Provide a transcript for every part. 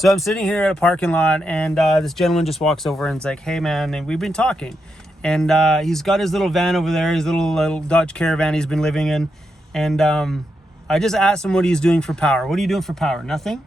So I'm sitting here at a parking lot, and this gentleman just walks over and is like, hey man, and we've been talking. And he's got his little van over there, his little Dodge Caravan he's been living in. And I just asked him what he's doing for power. What are you doing for power? Nothing?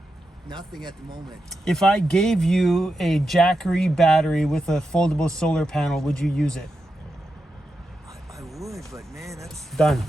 Nothing at the moment. If I gave you a Jackery battery with a foldable solar panel, would you use it? I would, but man, that's... Done.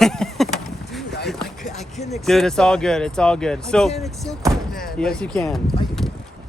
Dude, I couldn't accept Dude, it's all that. good. It's all good. I So can't accept that, man. yes, Like, you can.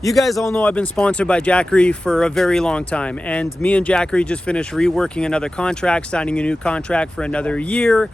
You guys all know I've been sponsored by Jackery for a very long time, and me and Jackery just finished reworking another contract, signing a new contract for another year,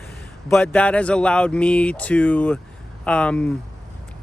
but that has allowed me to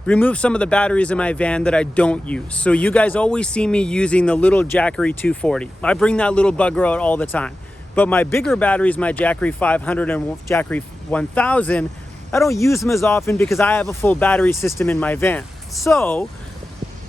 remove some of the batteries in my van that I don't use. So you guys always see me using the little Jackery 240. I bring that little bugger out all the time. But my bigger batteries, my Jackery 500 and Jackery 1000, I don't use them as often because I have a full battery system in my van. So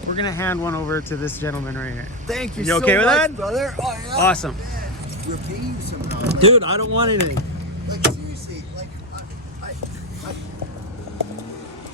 we're gonna hand one over to this gentleman right here. thank you, You so okay with much, that? brother. Oh, yeah. Awesome. Man, repay you somehow, man. Dude, I don't want anything. Like, seriously, like,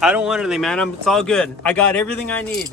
I don't want anything, man. It's all good. I got everything I need.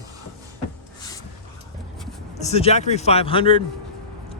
It's the Jackery 500.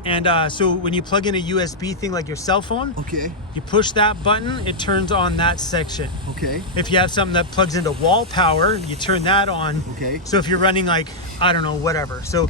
And so when you plug in a USB thing like your cell phone, okay, you push that button, it turns on that section. okay, If you have something that plugs into wall power, you turn that on. okay. So if you're running like, I don't know, whatever. So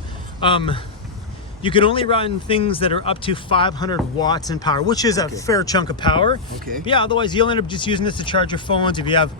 you can only run things that are up to 500 watts in power, which is a fair chunk of power. Okay. But yeah, otherwise you'll end up just using this to charge your phones if you have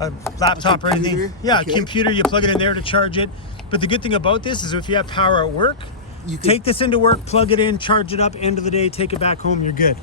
a laptop or anything. Yeah, okay. computer, you plug it in there to charge it. But the good thing about this is if you have power at work, You can... take this into work, plug it in, charge it up, end of the day, take it back home, you're good.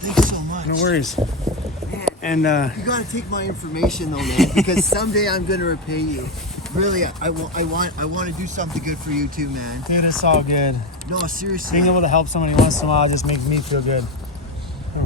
Thanks so much. No worries. Man, And you gotta take my information though, man, because someday I'm gonna repay you. Really, I want to do something good for you too, man. dude, it's all good. No, seriously. Being able to help somebody once in a while just makes me feel good.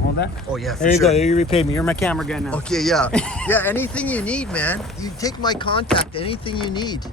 Hold that. Oh yeah, for There you sure. go. You repaid me. You're my camera guy now. Okay, yeah. Yeah, anything you need, man. You take my contact, anything you need.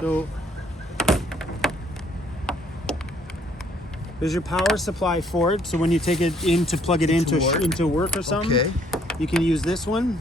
So there's your power supply for it. So when you take it in to plug it into work or something, Okay. you can use this one.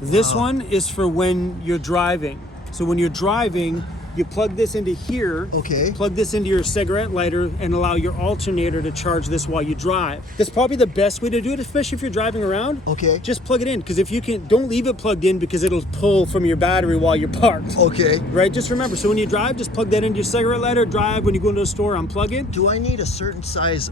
This one is for when you're driving. So when you're driving, you plug this into here, Okay. plug this into your cigarette lighter, and allow your alternator to charge this while you drive. That's probably the best way to do it, especially if you're driving around. Okay. Just plug it in, because if you can, don't leave it plugged in because it'll pull from your battery while you're parked. Okay. Right? Just remember, so when you drive, just plug that into your cigarette lighter, drive, when you go into a store, unplug it. Do I need a certain size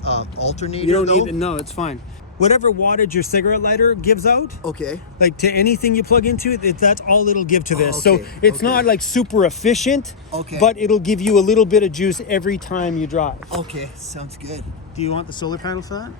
alternator? You don't though? need it, no, it's fine. Whatever wattage your cigarette lighter gives out, Okay. like to anything you plug into it, that's all it'll give to this. okay, So it's not like super efficient, Okay. but it'll give you a little bit of juice every time you drive. Okay, sounds good. Do you want the solar panel for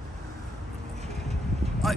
that?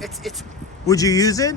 It's. Would you use it?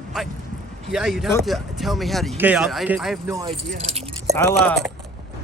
Yeah, you'd have to tell me how to use Okay, it. okay. I have no idea how to use it.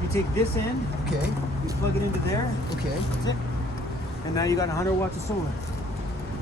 You take this end, Okay. you plug it into there, Okay. that's it. And now you got 100 watts of solar.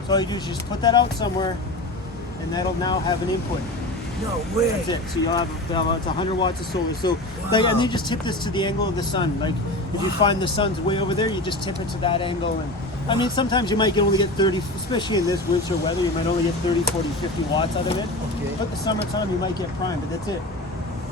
So all you do is just put that out somewhere, and that'll now have an input. No way. That's it. So you'll have it's 100 watts of solar. So like, and you just tip this to the angle of the sun. Like if you find the sun's way over there, you just tip it to that angle. And I mean, sometimes you might only get 30, especially in this winter weather, you might only get 30, 40, 50 watts out of it. Okay. But the summertime, you might get prime, but that's it.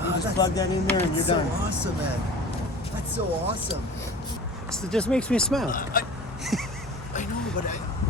You just plug that in there and you're done. So awesome, man. That's so awesome. So it just makes me smile. I know, but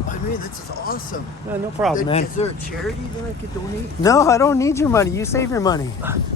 I mean, that's just awesome. No problem, man. Is there a charity that I could donate? No, I don't need your money. You save your money.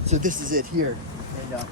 So this is it here, and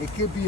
it could be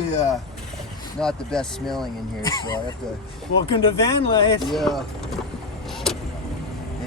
not the best smelling in here, so I have to. Welcome to VANLIFE. Yeah.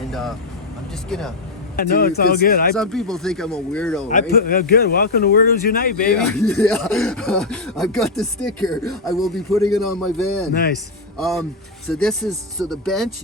And I'm just gonna. No, it's all good. Some people think I'm a weirdo, right? Good. Welcome to Weirdos Unite, baby. Yeah. I've got the sticker. I will be putting it on my van. Nice. So this is the bench.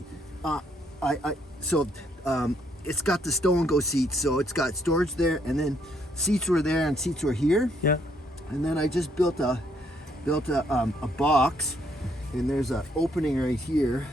It's got the Stow and Go seats, so it's got storage there, and then seats were there and seats were here. Yeah. And then I just built a box, and there's an opening right here.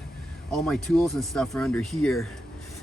All my tools and stuff are under here.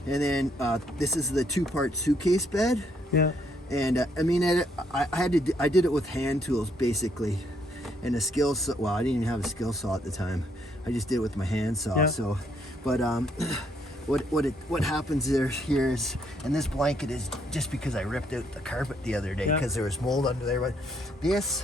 And then this is the 2-part suitcase bed. Yeah. And I mean, I did it with hand tools basically, and a skill saw. Well, I didn't even have a skill saw at the time. I just did it with my hand saw. Yeah. So, but what happens here is, and this blanket is just because I ripped out the carpet the other day because there was mold under there. But this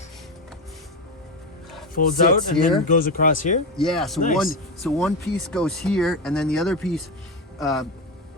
folds out and then goes across here. Yeah, so nice. one piece goes here, and then the other piece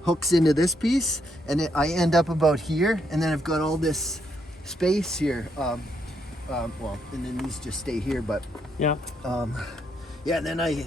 hooks into this piece, and I end up about here, and then I've got all this space here. Well, and then these just stay here, but yeah. And then I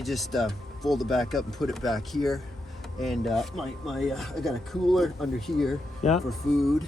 just fold it back up and put it back here, and my I got a cooler under here for food,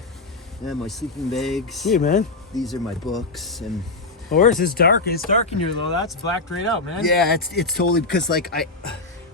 and my sleeping bags. Hey, man. These are my books, and Ours is dark. It's dark in here though. That's blacked right out, man. yeah, it's totally because like I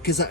got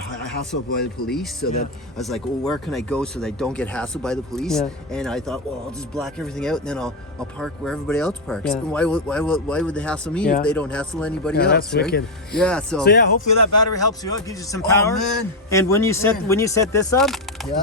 hassled by the police, so that I was like, well, where can I go so that I don't get hassled by the police? And I thought, well, I'll just black everything out, and then I'll park where everybody else parks. And why would they hassle me if they don't hassle anybody else? That's wicked. Yeah, so yeah, hopefully that battery helps you out, gives you some power. Oh, man. And when you set this up,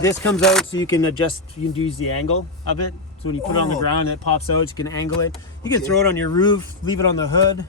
this comes out so you can adjust. You can use the angle of it. So when you put it on the ground, it pops out. You can angle it. You can throw it on your roof, leave it on the hood.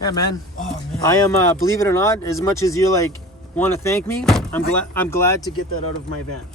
Yeah, man. Oh, man. I am, believe it or not, as much as you like want to thank me, I'm glad to get that out of my van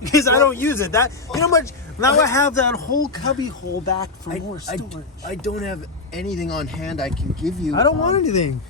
because I don't use it. That you know much. Now I have that whole cubby hole back for more storage. I don't have anything on hand I can give you. I don't want anything.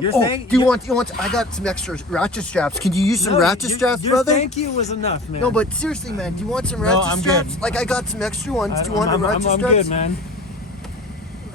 Do you want? I got some extra ratchet straps. Can you use some ratchet straps, brother? Your thank you was enough, man. No, but seriously, man, do you want some ratchet straps? Good. Like I got some extra ones. Do you want the ratchet straps? I'm good, man.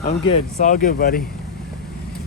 I'm good. It's all good, buddy.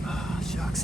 Oh, shucks.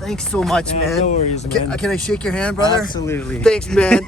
Thanks so much, man. No worries, man. Can I shake your hand, brother? Absolutely. Thanks, man.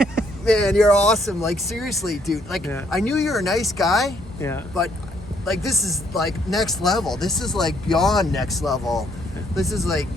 Man, you're awesome. Like seriously, dude. Like I knew you were a nice guy. Yeah. But like this is like next level. This is like beyond next level. This is like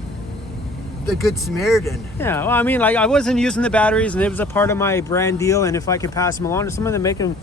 the Good Samaritan. Yeah, well, I mean, like I wasn't using the batteries, and it was a part of my brand deal. And if I could pass them along to someone to make them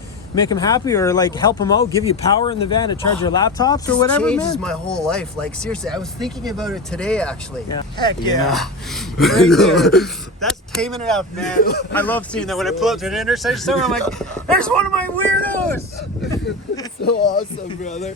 happy, or like help them out, give you power in the van to charge your laptops or whatever, changes man. my whole life. Like seriously, I was thinking about it today, actually. Yeah. Heck yeah. Right there. That's taming it up, man. I love seeing that when I pull up to an intersection somewhere. I'm like, there's one of my weirdos. So awesome, brother.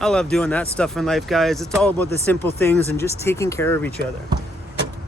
I love doing that stuff in life, guys. It's all about the simple things and just taking care of each other.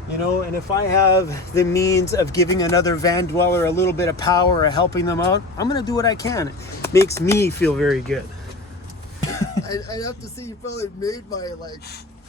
You know, and if I have the means of giving another van dweller a little bit of power or helping them out, I'm going to do what I can. It makes me feel very good. I'd have to say you probably made my, like,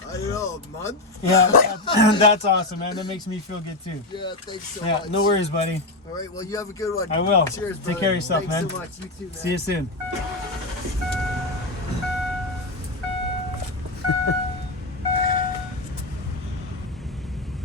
I don't know, a month? Yeah, that's awesome, man. That makes me feel good, too. Yeah, thanks so much. No worries, buddy. All right, well, you have a good one. I will. Cheers, brother. Take care of yourself, thanks man. So much. You too, man. See you soon.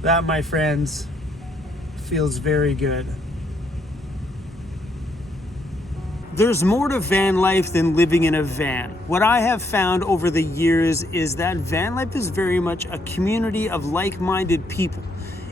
That, my friends, feels very good. There's more to van life than living in a van. What I have found over the years is that van life is very much a community of like-minded people.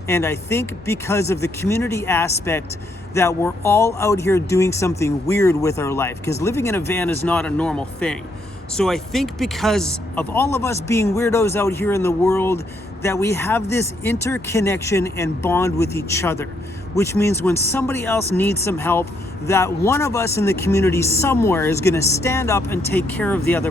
And I think because of the community aspect that we're all out here doing something weird with our life, because living in a van is not a normal thing. So I think because of all of us being weirdos out here in the world, that we have this interconnection and bond with each other, which means when somebody else needs some help, that one of us in the community somewhere is going to stand up and take care of the other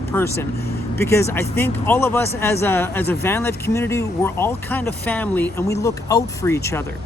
person. Because I think all of us as a van life community, we're all kind of family and we look out for each other.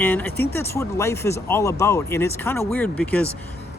And I think that's what life is all about. And it's kind of weird because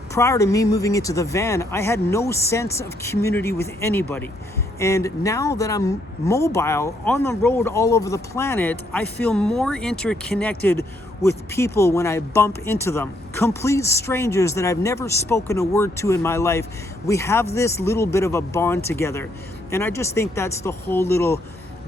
prior to me moving into the van, I had no sense of community with anybody. And now that I'm mobile, on the road all over the planet, I feel more interconnected with people when I bump into them. Complete strangers that I've never spoken a word to in my life. We have this little bit of a bond together. And I just think that's the whole little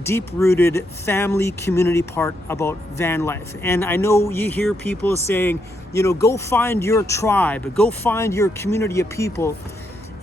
deep-rooted family community part about van life. And I know you hear people saying, you know, go find your tribe, go find your community of people.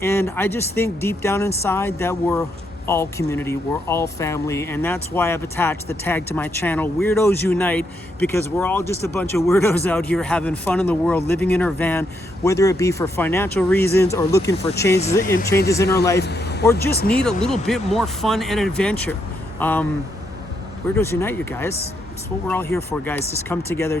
And I just think deep down inside that we're all community, we're all family, and that's why I've attached the tag to my channel, Weirdos Unite, because we're all just a bunch of weirdos out here having fun in the world, living in our van, whether it be for financial reasons or looking for changes in our life, or just need a little bit more fun and adventure. Weirdos Unite, you guys. That's what we're all here for, guys. Just come together,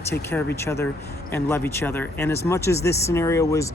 take care of each other, and love each other. And as much as this scenario was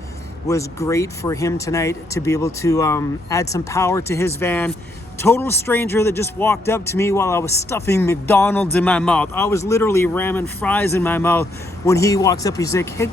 great for him tonight to be able to add some power to his van, total stranger that just walked up to me while I was stuffing McDonald's in my mouth. I was literally ramming fries in my mouth when he walks up. He's like, hey,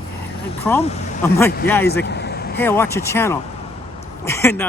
Chrome? I'm like, yeah. He's like, hey, I watch your channel. And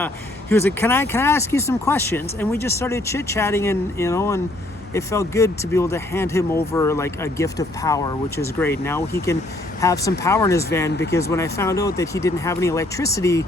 he was like, can I ask you some questions? And we just started chit-chatting, and and it felt good to be able to hand him over like a gift of power, which is great. Now he can have some power in his van, because when I found out that he didn't have any electricity,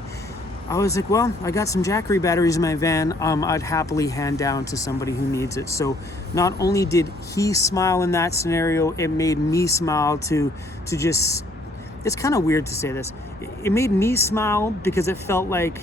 I was like, well, I got some Jackery batteries in my van. I'd happily hand down to somebody who needs it. So not only did he smile in that scenario, it made me smile to just, it's kind of weird to say this. It made me smile because it felt like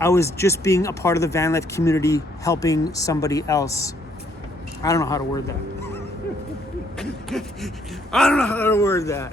I was just being a part of the van life community, helping somebody else. I don't know how to word that. I don't know how to word that.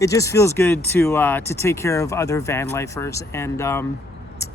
It just feels good to take care of other van lifers. And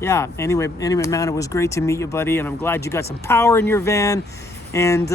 yeah, anyway, man, it was great to meet you, buddy. And I'm glad you got some power in your van. And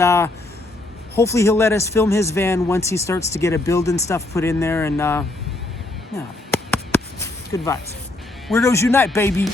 hopefully he'll let us film his van once he starts to get a build and stuff put in there. And yeah, good vibes. Weirdos unite, baby.